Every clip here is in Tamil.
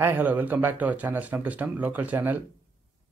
Hi, hello, welcome back to our channel Snub System, local channel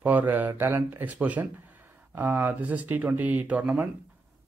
for talent exposure. This is T20 tournament.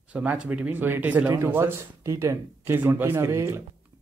So match between it is a T to watch T10. T20 நாவே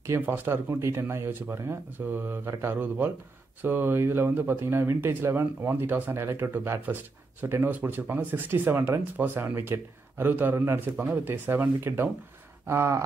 கேம் ஃபாஸ்ட்டாக இருக்கும். T10 தான் யோசிச்சு பாருங்கள். ஸோ கரெக்டாக 60 பால். ஸோ இதில் வந்து பார்த்தீங்கன்னா vintage 11 won the toss and elected to bat first. So 10 overs பிடிச்சிருப்பாங்க. 67 runs for 7 wicket. 66 ரன் அடிச்சிருப்பாங்க வித் 7 wicket down.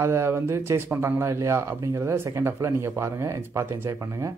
அதை வந்து சேஸ் பண்ணுறாங்களா இல்லையா அப்படிங்கிறத செகண்ட் ஹாஃபில் நீங்கள் பாருங்கள், பார்த்து என்ஜாய் பண்ணுங்கள்.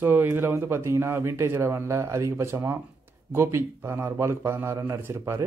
ஸோ இதில் வந்து பார்த்தீங்கன்னா விண்டேஜ் 11 அதிகபட்சமாக கோபி 16 பாலுக்கு 16 ரன் அடிச்சிருப்பார்.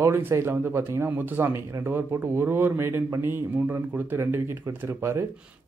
பவுலிங் சைடில் வந்து பார்த்தீங்கன்னா முத்துசாமி 2 ஓவர் போட்டு 1 ஓவர் மெயின்டைன் பண்ணி 3 ரன் கொடுத்து 2 விக்கெட் கொடுத்துருப்பார்.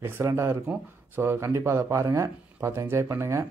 எக்ஸலண்ட்டாக இருக்கும். ஸோ கண்டிப்பாக அதை பாருங்கள், பார்த்து என்ஜாய் பண்ணுங்கள்.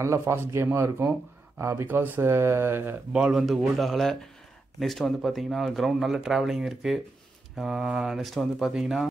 நல்ல ஃபாஸ்ட் கேமாக இருக்கும். பிகாஸ் பால் வந்து ஓல்ட் ஆகலை. நெக்ஸ்ட் வந்து பார்த்தீங்கன்னா கிரவுண்ட் நல்ல ட்ராவலிங் இருக்குது. நெக்ஸ்ட் வந்து பார்த்தீங்கன்னா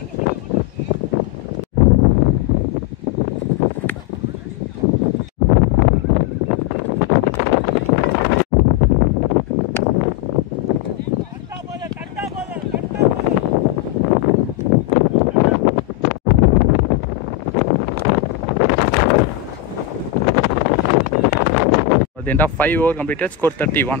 the end of 5 over completed, score 31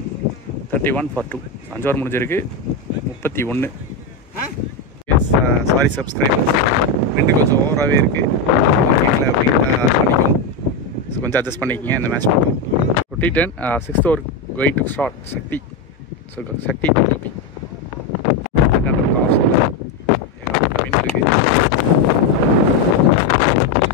for 2. 5 over முடிஞ்சிருக்கு, 31. எஸ் சாரி சப்ஸ்கிரைபர்ஸ், விண்டு கொஞ்சம் ஓவராகவே இருக்குது, கேட்கல அப்படின்ட்டு பண்ணிக்கும். ஸோ கொஞ்சம் அட்ஜஸ்ட் பண்ணிக்கிங்க. இந்த மேட்ச் மட்டும் T10 6th over going to start Shakti. So Shakti Gopi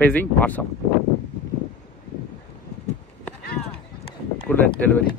facing WhatsApp delivery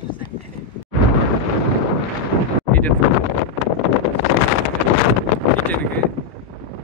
டீச்சருக்கு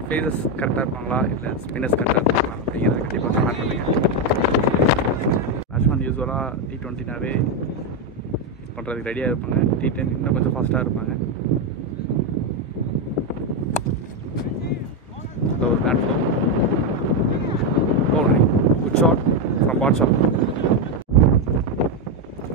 ஃபேஸஸ் கரெக்டாக இருப்பாங்களா இல்லை ஸ்பின்னர்ஸ் கரெக்டாக இருப்பாங்களா அப்படிங்கிறத கண்டிப்பாக கமெண்ட் பண்ணுங்கள். பேட்ஸ்மேன் யூஸ்வலாக T20நாவே பண்ணுறதுக்கு ரெடியாக இருப்பாங்க. T10 இன்னும் கொஞ்சம் ஃபாஸ்ட்டாக இருப்பாங்க. நல்ல ஒரு bat flow, boundary, good shot from WhatsApp.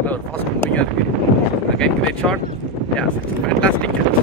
ஒரு ஃபாஸ்ட் மூவிங்காக இருக்குது. Again, great shot. Yes, it's fantastic catch.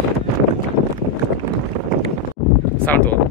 7th over.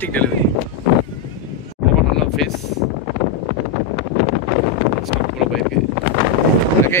fantastic delivery. நல்ல ஃபேஸ் ஸ்டாப் போல போயிருக்கு. ஓகே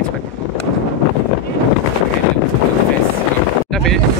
எக்ஸ்பெக்ட் பண்ணுவோம்.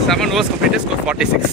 7 overs completed, score 46.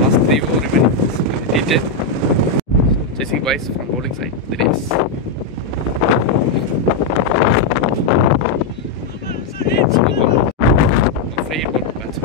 Last 3 overs remaining. T10 chasing boys from bowling side. The race. Free ball match.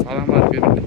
சாதாரணமாக இருக்குது.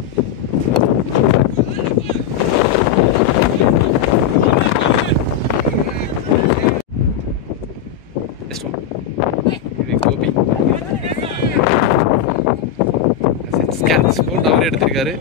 ஸ்போர்ட் அவரே எடுத்திருக்காரு.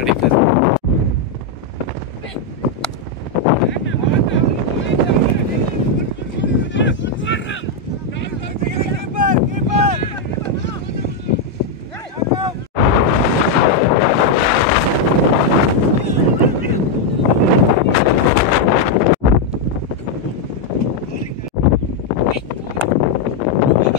அடித்தார்.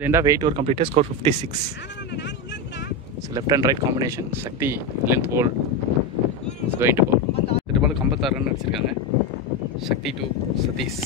The end of 8 over completed, score 56. So left and right combination. Shakti length ball is going to ball. The ball கம்பத்தார் ரன் அடிச்சிருக்காங்க. Shakti to Satish.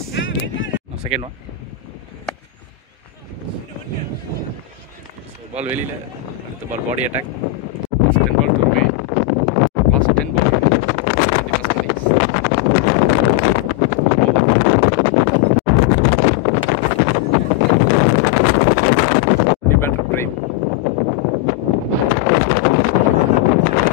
Now second one. So ball வெளியில, அடுத்த ball body attack. 10 ball to remain. Last 10 ball.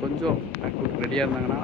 கொஞ்சம் ரெடியாக இருந்தாங்கன்னா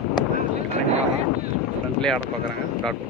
ஃப்ரண்ட்லேயே ஆட பார்க்குறாங்க. டாட்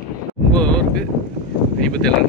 9 ஓவருக்கு 57 run.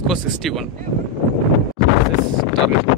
Score 61. Target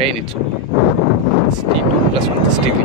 again it's 62 plus 1 63.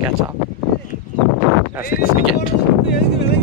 Catch up. That's it. Wicket.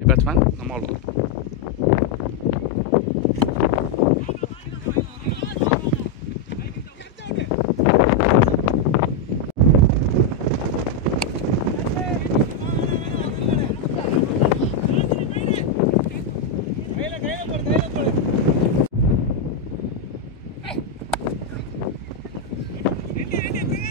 The batsman normal ball.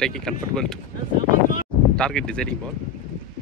Taking comfortable target deciding ball.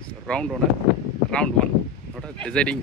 So round 1, not a deciding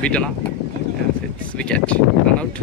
beaten up. Yes, it's wicket. Run out.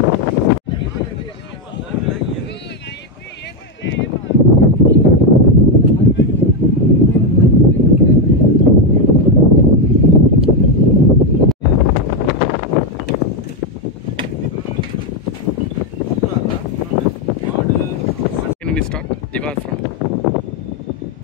Start Divar from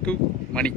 2 Money.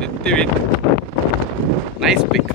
With the wind. Nice pick.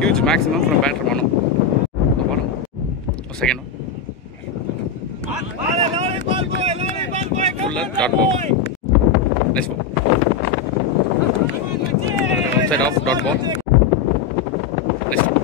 Huge maximum from batter Mano. The bottom. Second one. Fuller dot ball. Nice ball. Outside off dot ball. Nice ball.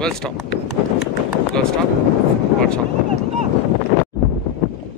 Well stopped. Well stop. What stop?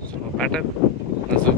So batter Nazu.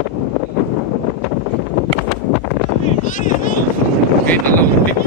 Okay, நல்ல ஒரு pick.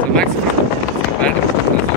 So maximum batter Nazu.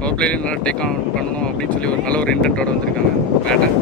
Power play நல்லா டேக் ஆன் பண்ணனும் அப்படினு சொல்லி ஒரு நல்ல ஒரு இன்டென்ட்டோட வந்திருக்காங்க. பேட்டர்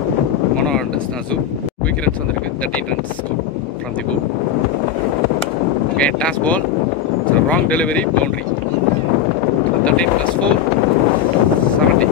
மனோ அண்டஸ் Nazu. Quick runs வந்திருக்கு. 13 runs scored from the ball. Okay, toss ball. So wrong delivery, boundary. 13 plus 4, 70.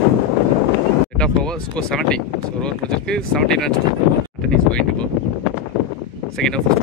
Rate of over, score 70. So over project is 70 runs. That is going to go. Second of first.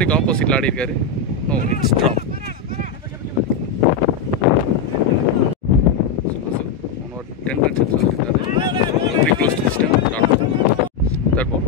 Two opposite ladder here. No, it's drop. So 10 runs. Very close to the stem. Third ball.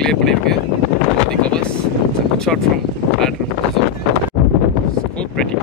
Clear பண்ணிருக்கு. The covers. It's a good shot from batter. So score pretty.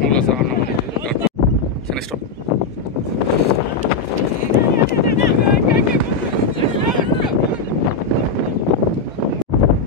Bowlers are on the next stop.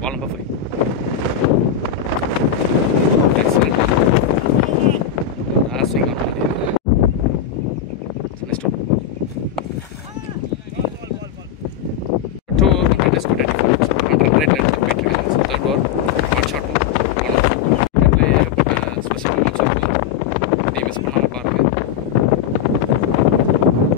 Ball number 5. Excellent. Passing on.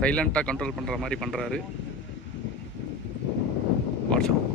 சைலண்டா கண்ட்ரோல் பண்ற மாதிரி பண்றாரு. Watch out.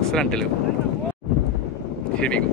Excellent delivery. Here we go.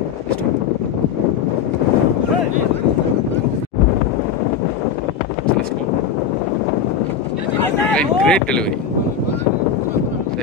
Let's go. Great delivery.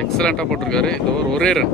Excellent போட்டுருக்காரு. இந்த ஒரே run.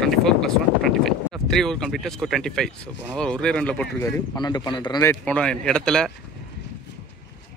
24 plus 1 25. 3 over completed, score 25. So ஒரே ரனில் போட்டிருக்காரு. 12 ரன் ரேட் போன இடத்துல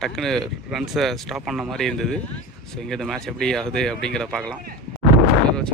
டக்குன்னு ரன்ஸை ஸ்டாப் பண்ண மாதிரி இருந்தது. ஸோ இங்கே இந்த மேட்ச் எப்படி ஆகுது அப்படிங்கிறத பார்க்கலாம். மோட்ராஜ்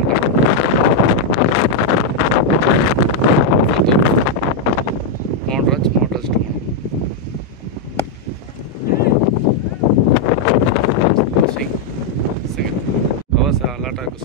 கவர்ஸ் லாட்டாக இருக்கு.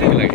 சொல்கிறேன்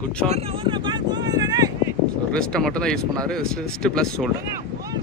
குட் ஷாட். ஸோ ரிஸ்ட்டை மட்டும் தான் யூஸ் பண்ணார். Wrist plus shoulder.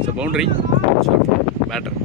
So boundary shot batter.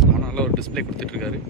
So நல்ல ஒரு டிஸ்பிளே கொடுத்துட்ருக்காரு.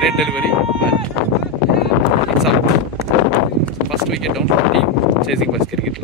Great delivery, but it's out. First wicket down for the team chasing bus cricket.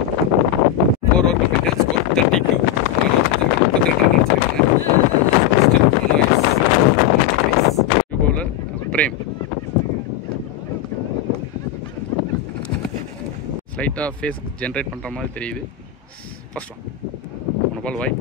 4 over completed, score 32. Still no is increase. New bowler Prem. Slight face generate பண்ற மாதிரி தெரியுது. First one. On ball wide.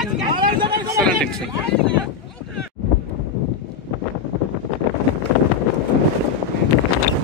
Excellent in swing.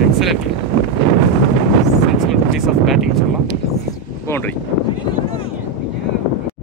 Excellent. Sensible piece of batting. Boundary.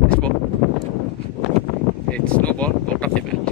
Next ball. It's no ball out of the match.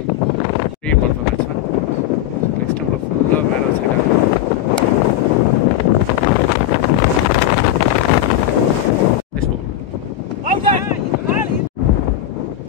3 ball for batsman. Next time full of man outside. Next ball.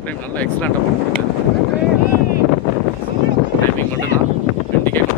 Frame நல்ல excellent ஆ போட்டுருக்காரு. Timing மட்டும் தான் 20 game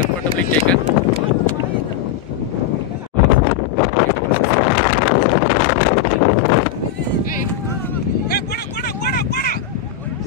comfortably taken.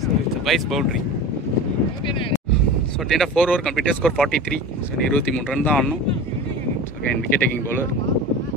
So it's a vice boundary. So at the end of 4 over completed, score 43. So 23 run தான் ஆடணும். So again wicket taking bowler.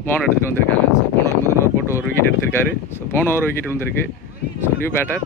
மோன் எடுத்துகிட்டு வந்திருக்காங்க. ஸோ போன ஒரு முதல் ஓவர் போட்டு ஒரு விக்கெட் எடுத்திருக்காரு. ஸோ போன ஒரு விக்கெட் வந்திருக்கு. ஸோ நியூ பேட்டர்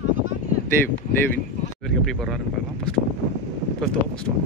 தேவின் இவருக்கு எப்படி போடுறாருன்னு பார்க்கலாம். First one.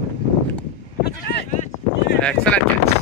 Excellent catch.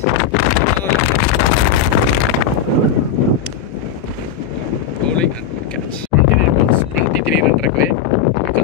Bowling and good catch. 29 balls, 23 run rakve.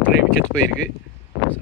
3 wickets போயிருக்கு. So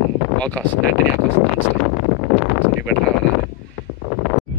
Anthony Akash runs line. So better வராரு.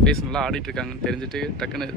பேஸ் நல்லா ஆடிட்டு இருக்காங்கன்னு தெரிஞ்சுட்டு டக்குன்னு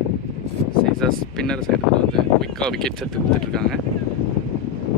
சீசர் ஸ்பின்னர்ஸ் எடுத்துகிட்டு வந்து குயிக்காக விக்கெட்ஸ் எடுத்து கொடுத்துட்ருக்காங்க.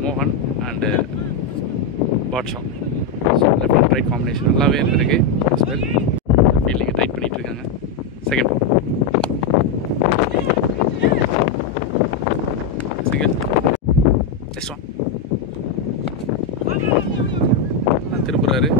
மோகன் and Basha. So left and right combination நல்லாவே இருந்திருக்கு. வெல் ஃபீல்டிங்கை டைட் பண்ணிகிட்டு இருக்காங்க. செகண்ட் சிங்கிள் நெக்ஸ்ட் ஒன் திருப்புறாரு.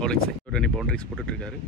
பவுலிங் சைட் ஒரு 2 பவுண்டரிஸ் போட்டுட்ருக்காரு.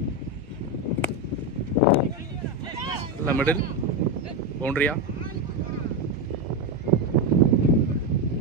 நல்லா மிடில் பவுண்டரியா?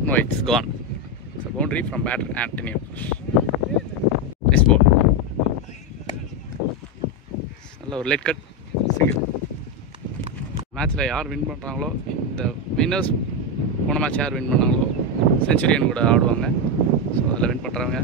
No, it's gone. It's a boundary from batter Antonio. Nice ball. நல்ல ஒரு லேட் கட் சிங்கிள். மேட்ச்சில் யார் வின் பண்ணுறாங்களோ, இந்த வின்னர்ஸ் போன மேட்ச் யார் வின் பண்ணாங்களோ செஞ்சுரியன் கூட ஆடுவாங்க. ஸோ அதில் வின் பண்ணுறவங்க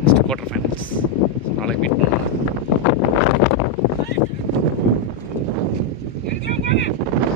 நெக்ஸ்ட் குவார்டர் ஃபைனல்ஸ். ஸோ நாளைக்கு மீட் பண்ணுவாங்க.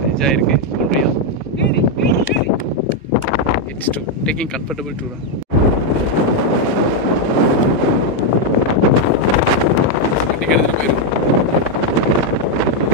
என்ஜாய் இருக்கு பவுண்டரியா? It's to taking comfortable to run.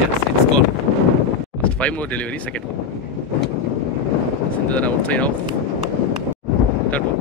Yes, it's gone. Just 5 more delivery. Second one. Since the outside off. Third one.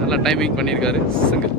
நல்லா டைமிங் பண்ணியிருக்காரு. Single.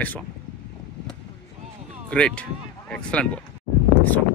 Next one. Great. Excellent ball. Next one.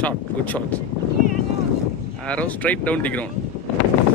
Shot, good shots. Arrow straight down the ground.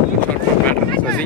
Good shot from batter Sasi.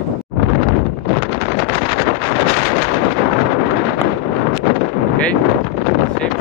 Okay, same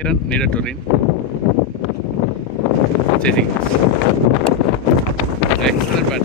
Iron needed to win. Chasing. Excellent bat.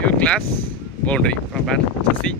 Pure class boundary from batter Sasi.